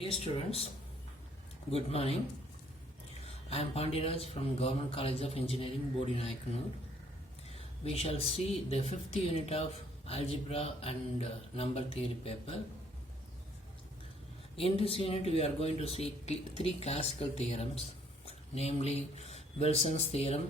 Dear students, good morning. I am Pandiraj from Government College of Engineering, Board in Aikanur. We shall see the fifth unit of Algebra and Number Theory paper. In this unit, we are going to see three classical theorems, namely Wilson's theorem,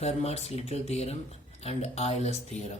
Fermat's Little theorem, and Euler's theorem.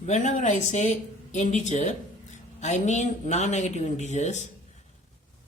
Whenever I say integer, I mean non-negative integers.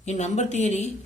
In number theory,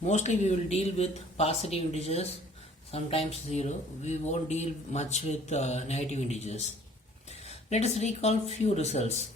mostly we will deal with positive integers, sometimes 0. We won't deal much with negative integers. Let us recall few results.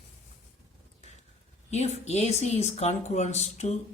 If AC is congruent to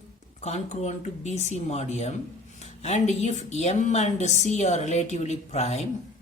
BC mod M, and if M and C are relatively prime,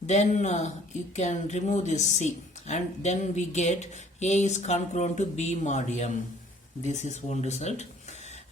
then you can remove this C, and then we get A is congruent to B mod M. This is one result.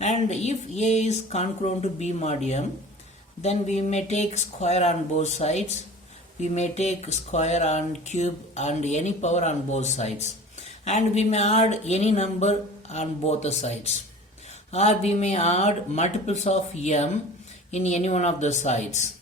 And if A is congruent to B mod M, then we may take square on both sides. We may take square on cube and any power on both sides. And we may add any number on both the sides. Or we may add multiples of M in any one of the sides.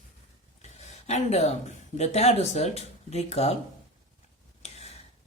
And the third result, recall,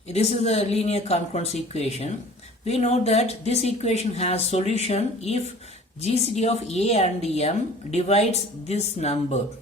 this is a linear concurrence equation. We know that this equation has solution if GCD of A and M divides this number.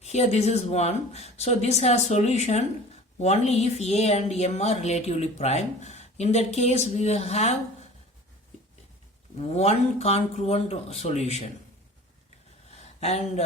Here this is 1. So this has solution only if A and M are relatively prime. In that case, we will have one congruent solution. And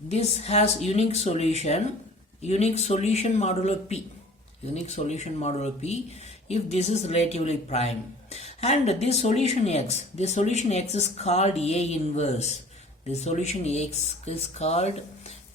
this has unique solution modulo P. Unique solution modulo P if this is relatively prime. And this solution X is called A inverse. This solution X is called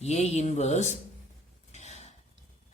A inverse.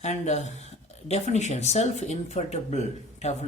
And definition, self-invertible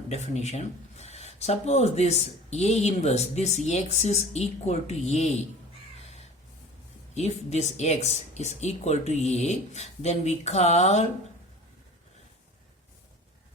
definition. Suppose this A inverse, this X is equal to A. If this X is equal to A, then we call,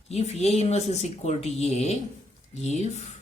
if A inverse is equal to A, if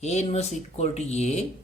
A inverse equal to A,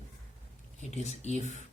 it is if,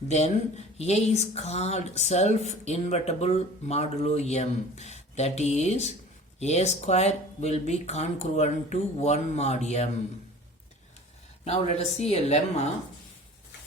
then A is called self-invertible modulo M. That is, A square will be congruent to 1 mod M. Now let us see a lemma,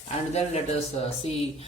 and then let us see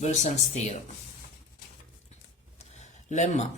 Wilson's theorem. Lemma.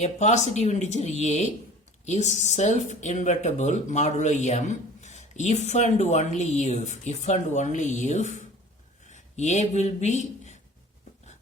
A positive integer A is self-invertible modulo M if and only if A will be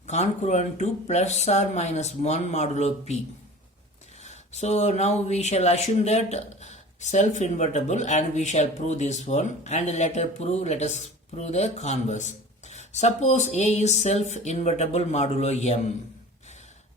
congruent to plus or minus 1 modulo P. So now we shall assume that self-invertible, and we shall prove this one, and let us prove the converse. Suppose A is self-invertible modulo M.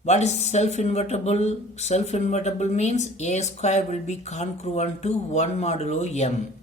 What is self-invertible? Self-invertible means A square will be congruent to 1 modulo M.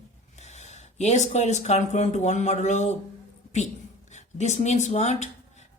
A square is congruent to 1 modulo P. This means what?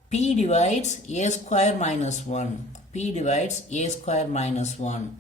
P divides A square minus 1. P divides A square minus 1.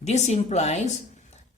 This implies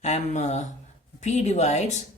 P divides,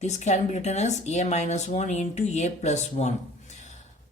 this can be written as A minus 1 into A plus 1.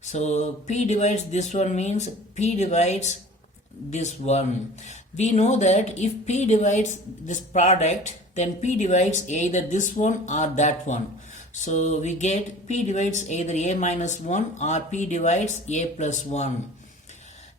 So P divides this one means P divides this one. We know that if P divides this product, then P divides either this one or that one. So we get P divides either A minus 1 or P divides A plus 1.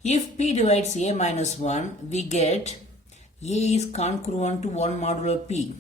If P divides A minus 1, we get A is congruent to 1 modulo P.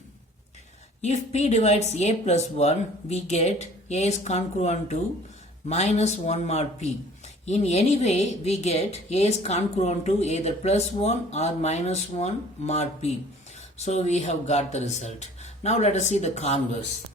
If P divides A plus 1, we get A is congruent to minus 1 mod P. In any way, we get A is congruent to either plus 1 or minus 1 mod P. So we have got the result. Now let us see the converse.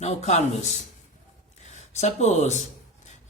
Now converse. Suppose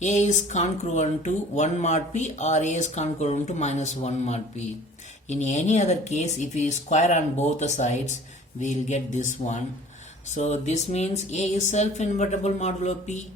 A is congruent to 1 mod P or A is congruent to minus 1 mod P. In any other case, if we square on both the sides, we will get this one. So this means A is self-invertible modulo P.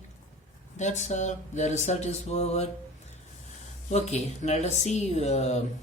That's all. The result is over. Okay, now let us see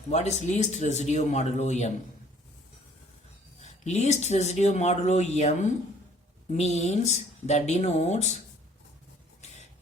what is least residue modulo M. Least residue modulo m means that denotes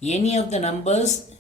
any of the numbers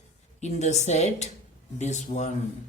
in the set this one.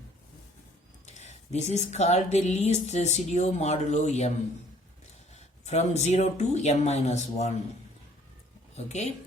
This is called the least residue modulo m from 0 to m minus 1. Okay.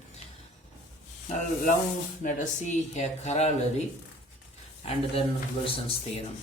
Now let us see a corollary and then Wilson's theorem.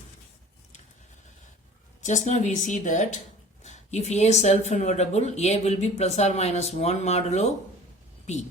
Just now we see that if A is self-invertible, A will be plus or minus 1 modulo P.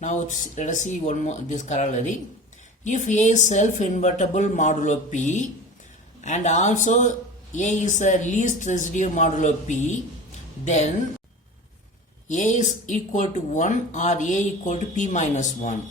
Now let us see one more this corollary. If A is self-invertible modulo P and also A is a least residue modulo P, then A is equal to 1 or A equal to P minus 1.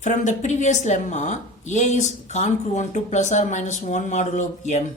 From the previous lemma, A is congruent to plus or minus 1 modulo m.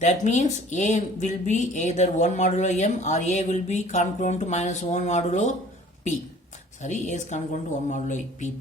That means A will be either 1 modulo m or A will be congruent to minus 1 modulo P. Sorry, A is congruent to 1 modulo P.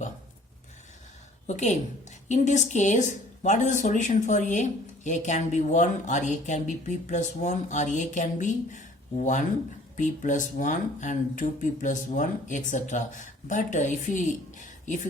Okay, in this case, what is the solution for A? A can be 1 or A can be P plus 1 or A can be 1, P plus 1 and 2P plus 1, etc. But if we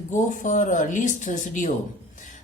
go for least residue,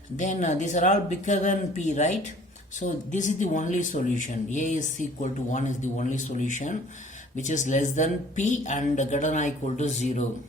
then these are all bigger than P, right? So this is the only solution. A is equal to 1 is the only solution which is less than P and greater than or equal to 0.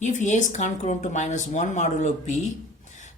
If A is congruent to minus 1 modulo P,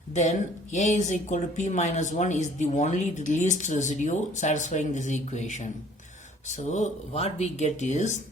then A is equal to P minus 1 is the only least residue satisfying this equation. So what we get is,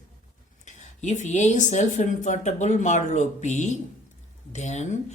if A is self-invertible modulo P, then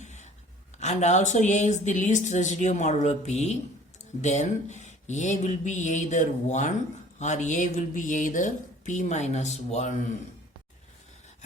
and also A is the least residue modulo P, then A will be either 1 or A will be either P minus 1.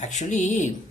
Actually,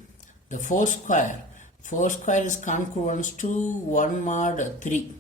the 4 square is congruent to 1 mod 3,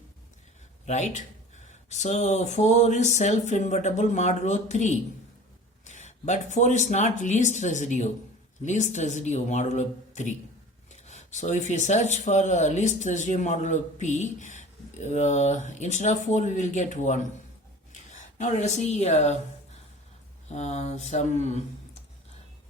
right? So 4 is self-invertible modulo 3. But 4 is not least residue modulo 3. So if you search for least residue modulo P, instead of 4 we will get 1. Now let us see some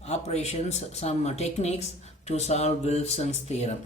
operations, some techniques to solve Wilson's theorem.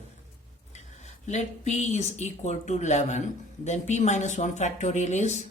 Let P is equal to 11, then P minus 1 factorial is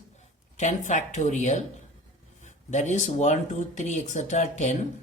10 factorial, that is 1, 2, 3, etc. 10.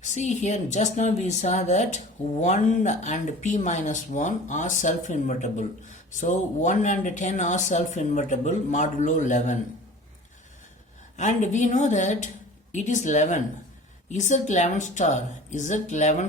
See here, just now we saw that 1 and P minus 1 are self-invertible. So 1 and 10 are self-invertible modulo 11. And we know that it is 11. Z11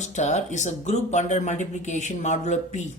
star is a group under multiplication modulo P.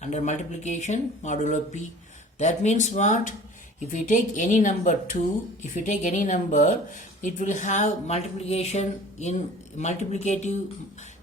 Under multiplication modulo P. That means what? If you take any number 2, if you take any number, it will have multiplication in multiplicative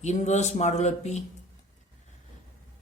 inverse modulo P.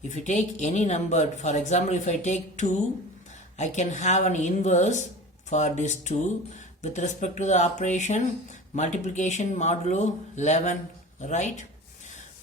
If you take any number, for example, if I take 2, I can have an inverse for this 2 with respect to the operation multiplication modulo 11, right?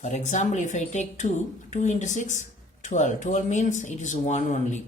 For example, if I take 2 into 6, 12. 12 means it is 1 only.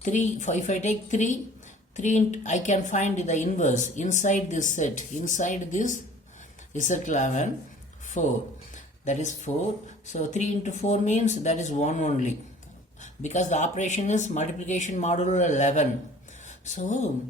3, if I take 3 I can find the inverse inside this set. Inside this is at 11, 4. That is 4. So 3 into 4 means that is 1 only. Because the operation is multiplication modulo 11. So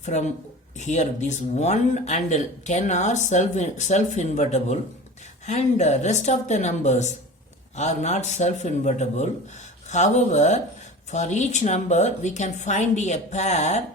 from here this 1 and 10 are self-invertible and rest of the numbers are not self-invertible. However, for each number we can find a pair,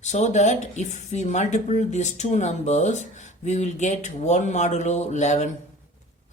so that if we multiply these two numbers we will get 1 modulo 11,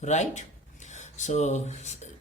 right? So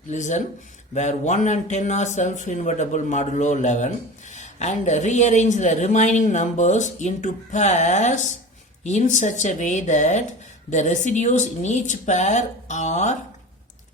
listen, where 1 and 10 are self-invertible modulo 11, and rearrange the remaining numbers into pairs in such a way that the residues in each pair are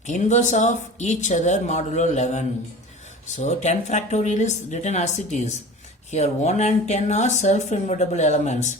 inverse of each other modulo 11. So 10 factorial is written as it is. Here 1 and 10 are self-invertible elements.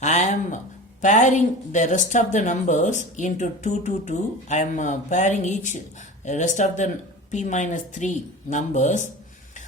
I am pairing the rest of the numbers into 2, 2, 2. I am pairing each rest of the P minus 3 numbers,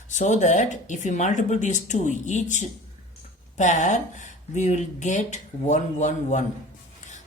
so that if you multiply these two, each pair we will get 1, 1, 1.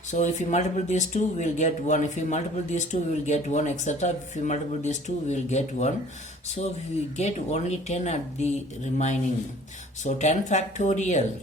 So if you multiply these two, we will get 1. If you multiply these two, we will get 1, etc. If you multiply these two, we will get 1. So we get only 10 at the remaining. So 10 factorial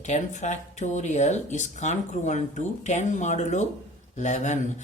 is congruent to 10 modulo 11.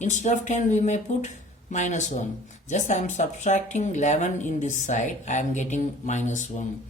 Instead of 10, we may put minus 1. Just I am subtracting 11 in this side. I am getting minus 1.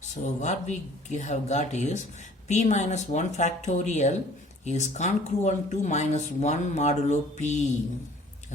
So what we have got is p minus 1 factorial is congruent to minus 1 modulo p.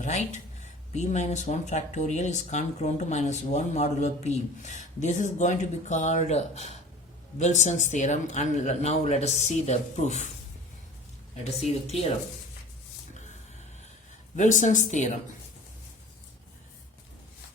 Right? P minus 1 factorial is congruent to minus 1 modulo p. This is going to be called Wilson's theorem, and now let us see the proof. Let us see the theorem. Wilson's theorem.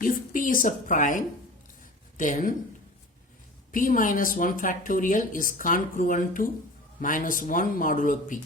If p is a prime, then p minus 1 factorial is congruent to minus 1 modulo p.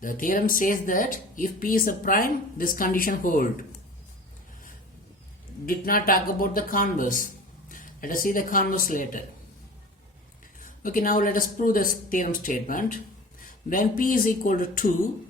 The theorem says that if p is a prime, this condition hold. Did not talk about the converse. Let us see the converse later. Okay, now let us prove this theorem statement. When p is equal to 2,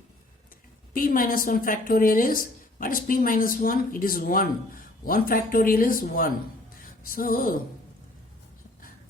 p minus 1 factorial is, what is p minus 1? It is 1. 1 factorial is 1. So,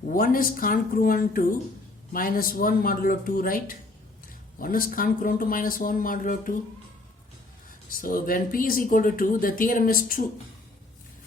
1 is congruent to minus 1 modulo 2, right? 1 is congruent to minus 1 modulo 2. So, when p is equal to 2, the theorem is true.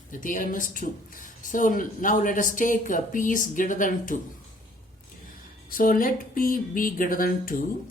The theorem is true. So, now let us take p is greater than 2. So, let p be greater than 2.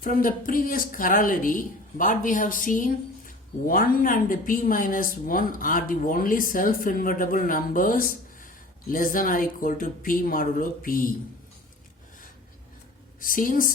From the previous corollary, what we have seen, 1 and p minus 1 are the only self-invertible numbers less than or equal to p modulo p. Since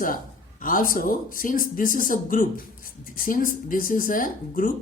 this is a group,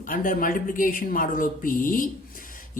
under multiplication modulo p,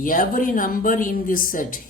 every number in this set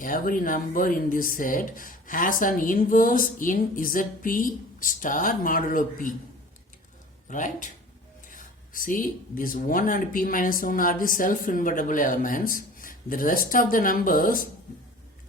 has an inverse in zp star modulo p. Right? See, this 1 and p minus 1 are the self-invertible elements. The rest of the numbers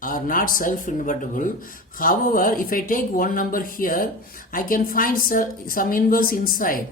are not self-invertible. However, if I take one number here, I can find some inverse inside.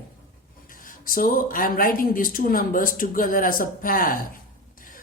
So, I am writing these two numbers together as a pair.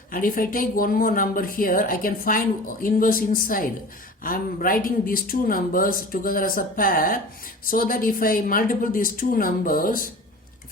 And if I take one more number here, I can find inverse inside. I am writing these two numbers together as a pair, so that if I multiply these two numbers,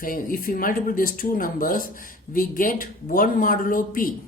if we multiply these two numbers, we get 1 modulo p.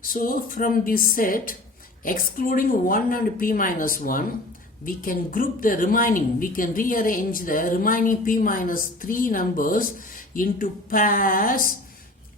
So, from this set, excluding 1 and p minus 1, we can group the remaining, we can rearrange the remaining p minus 3 numbers into pairs,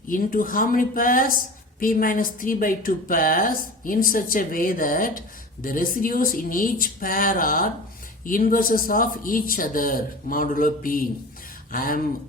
into how many pairs? P minus 3 by 2 pairs, in such a way that the residues in each pair are inverses of each other, modulo p. I am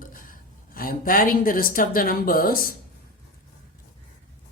pairing the rest of the numbers,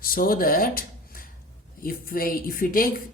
so that if we take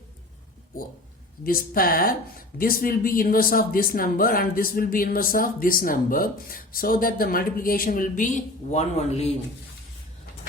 this pair, this will be inverse of this number and this will be inverse of this number, so that the multiplication will be 1 only.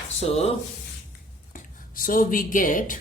So we get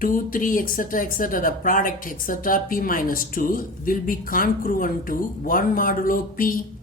2, 3, etc., etc., the product, etc., p minus 2 will be congruent to 1 modulo p.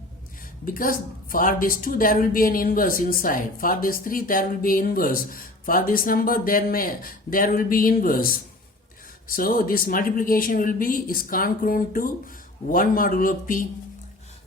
Because for this 2 there will be an inverse inside. For this 3 there will be inverse. For this number there will be inverse. So this multiplication is congruent to 1 modulo p.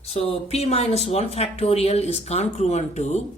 So p minus 1 factorial is congruent to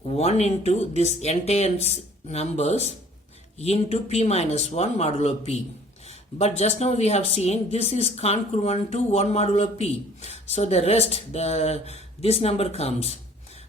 1 into this entire numbers into p minus 1 modulo p. But just now we have seen this is congruent to 1 modulo p. So the rest, this number comes.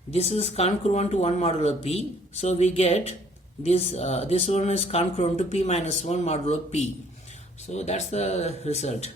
This is congruent to 1 modulo p. So we get this one is congruent to p minus 1 modulo p. So that's the result.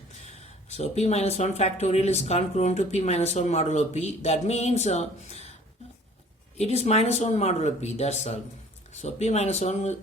So p minus 1 factorial is congruent to p minus 1 modulo p. That means it is minus 1 modulo p. That's all. So p minus 1,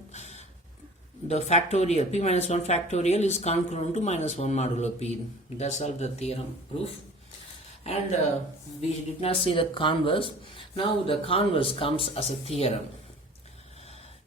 the factorial, p minus 1 factorial is congruent to minus 1 modulo p. That's all the theorem proof. And we did not see the converse. Now the converse comes as a theorem.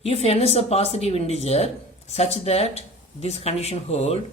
If n is a positive integer such that this condition hold,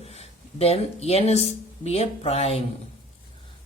then n is be a prime.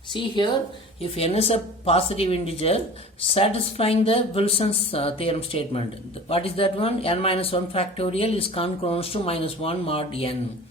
See here, if n is a positive integer satisfying the Wilson's theorem statement. What is that one? N minus 1 factorial is congruent to minus 1 mod n.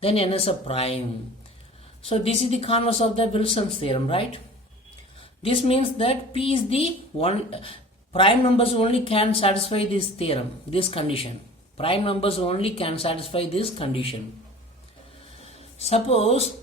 Then n is a prime. So this is the converse of the Wilson's theorem, right? This means that P is the one. Prime numbers only can satisfy this theorem, this condition. Prime numbers only can satisfy this condition. Suppose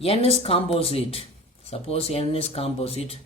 n is composite. Suppose n is composite.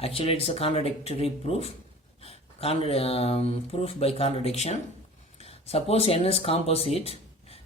Actually, it's a contradictory proof. Proof by contradiction. Suppose n is composite.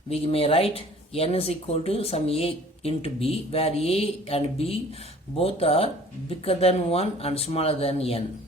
We may write n is equal to some a into b, where a and b both are bigger than 1 and smaller than n.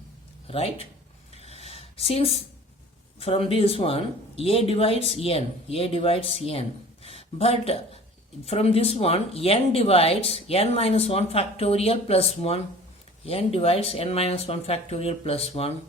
Right? Since from this one a divides n, but from this one n divides n minus 1 factorial plus 1. N divides n minus 1 factorial plus 1.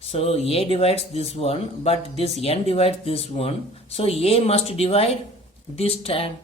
So a divides this one, but this n divides this one. So a must divide this term.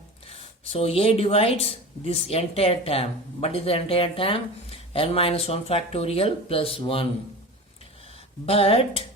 So a divides this entire term. What is the entire term? N minus 1 factorial plus 1. But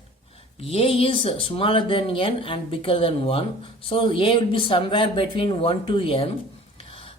a is smaller than n and bigger than 1. So a will be somewhere between 1 to n.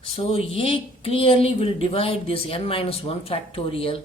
So a clearly will divide this n minus 1 factorial.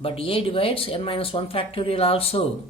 But a divides n minus 1 factorial also.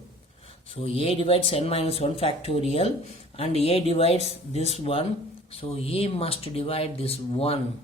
So a divides n minus 1 factorial and a divides this one. So a must divide this 1.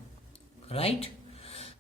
Right?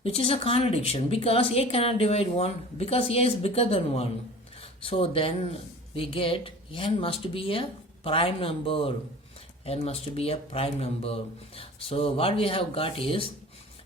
Which is a contradiction, because a cannot divide 1, because a is bigger than 1. So then we get n must be a prime number. N must be a prime number. So what we have got is,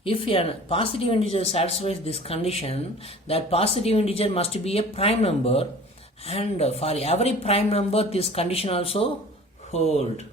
if a positive integer satisfies this condition, that positive integer must be a prime number, and for every prime number this condition also hold.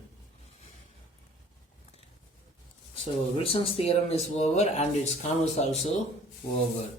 So Wilson's theorem is over and its converse also over.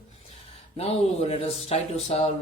Now let us try to solve,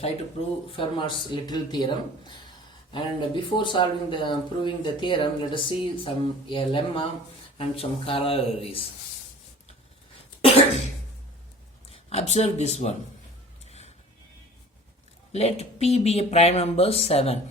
try to prove Fermat's little theorem. And before proving the theorem, let us see some lemma and some corollaries. Observe this one. Let P be a prime number 7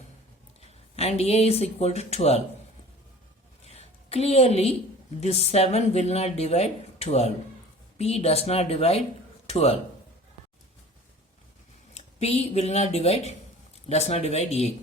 and A is equal to 12. Clearly, this 7 will not divide 12. P does not divide 12. P will not divide, does not divide A.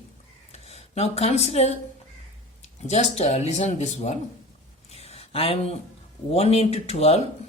Now consider, just listen this one. I am 1 into 12,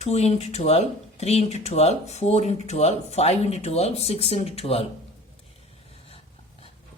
2 into 12, 3 into 12, 4 into 12, 5 into 12, 6 into 12.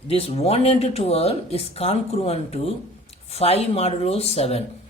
This 1 into 12 is congruent to 5 modulo 7.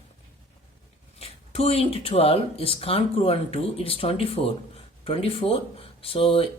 2 into 12 is congruent to, it is 24. 24, so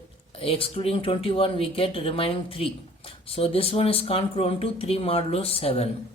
excluding 21 we get remaining 3. So this one is congruent to 3 modulo 7.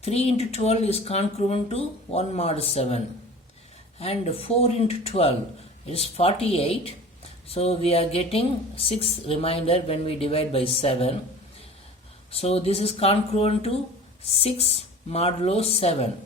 3 into 12 is congruent to 1 mod 7. And 4 into 12 is 48. So we are getting 6 remainder when we divide by 7. So this is congruent to 6 modulo 7.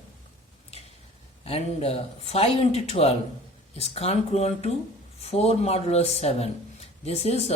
And 5 into 12 is congruent to 4 modulo 7. This is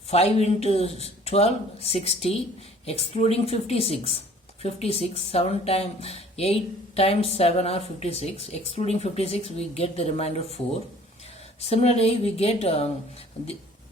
5 into 12, 60, excluding 56. 56, 7 times, 8 times 7 are 56. Excluding 56, we get the remainder 4. Similarly, we get,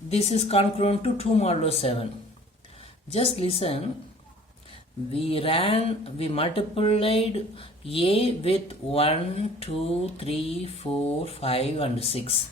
this is congruent to 2 modulo 7. Just listen. We multiplied A with 1, 2, 3, 4, 5 and 6.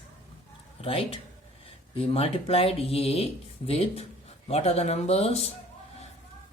Right? We multiplied A with, what are the numbers?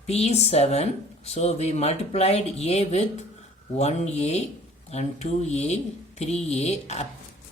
P is 7. So we multiplied A with 1A and 2A, 3A,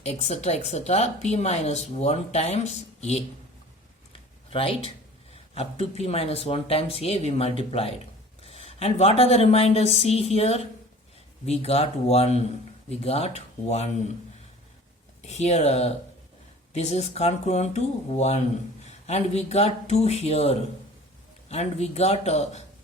etc. etc. P minus 1 times A. Right? Up to P minus 1 times A we multiplied. And what are the reminders? See here. We got 1. We got 1. Here this is congruent to 1. And we got 2 here. And we got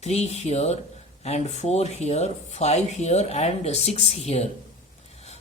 3 here. and 4 here, 5 here and 6 here.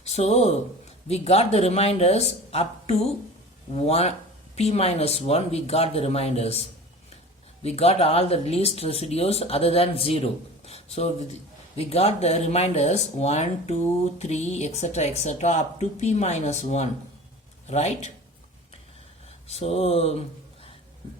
So we got the reminders up to 1, p minus 1, we got the reminders. We got all the least residues other than 0. So we got the reminders 1, 2, 3, etc. up to p minus 1, right? So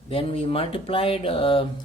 when we multiplied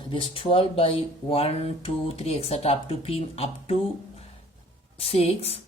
this 12 by 1, 2, 3, etc. up to 6,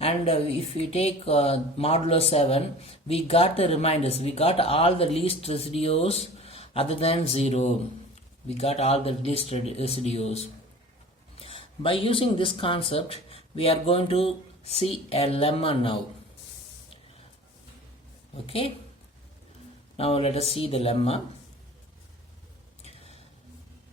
and if we take modulo 7, we got the reminders. We got all the least residues other than 0. We got all the least residues. By using this concept, we are going to see a lemma now. Okay. Now let us see the lemma.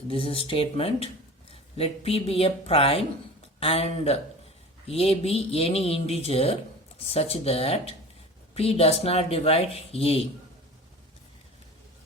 This is statement. Let P be a prime and A be any integer such that P does not divide A.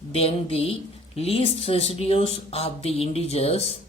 Then the least residues of the integers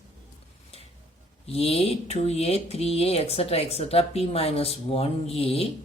A, 2A, 3A, etc. P minus 1A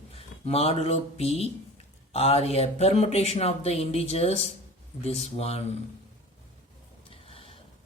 modulo P are a permutation of the integers, this one.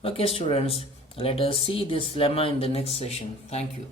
Okay students, let us see this lemma in the next session. Thank you.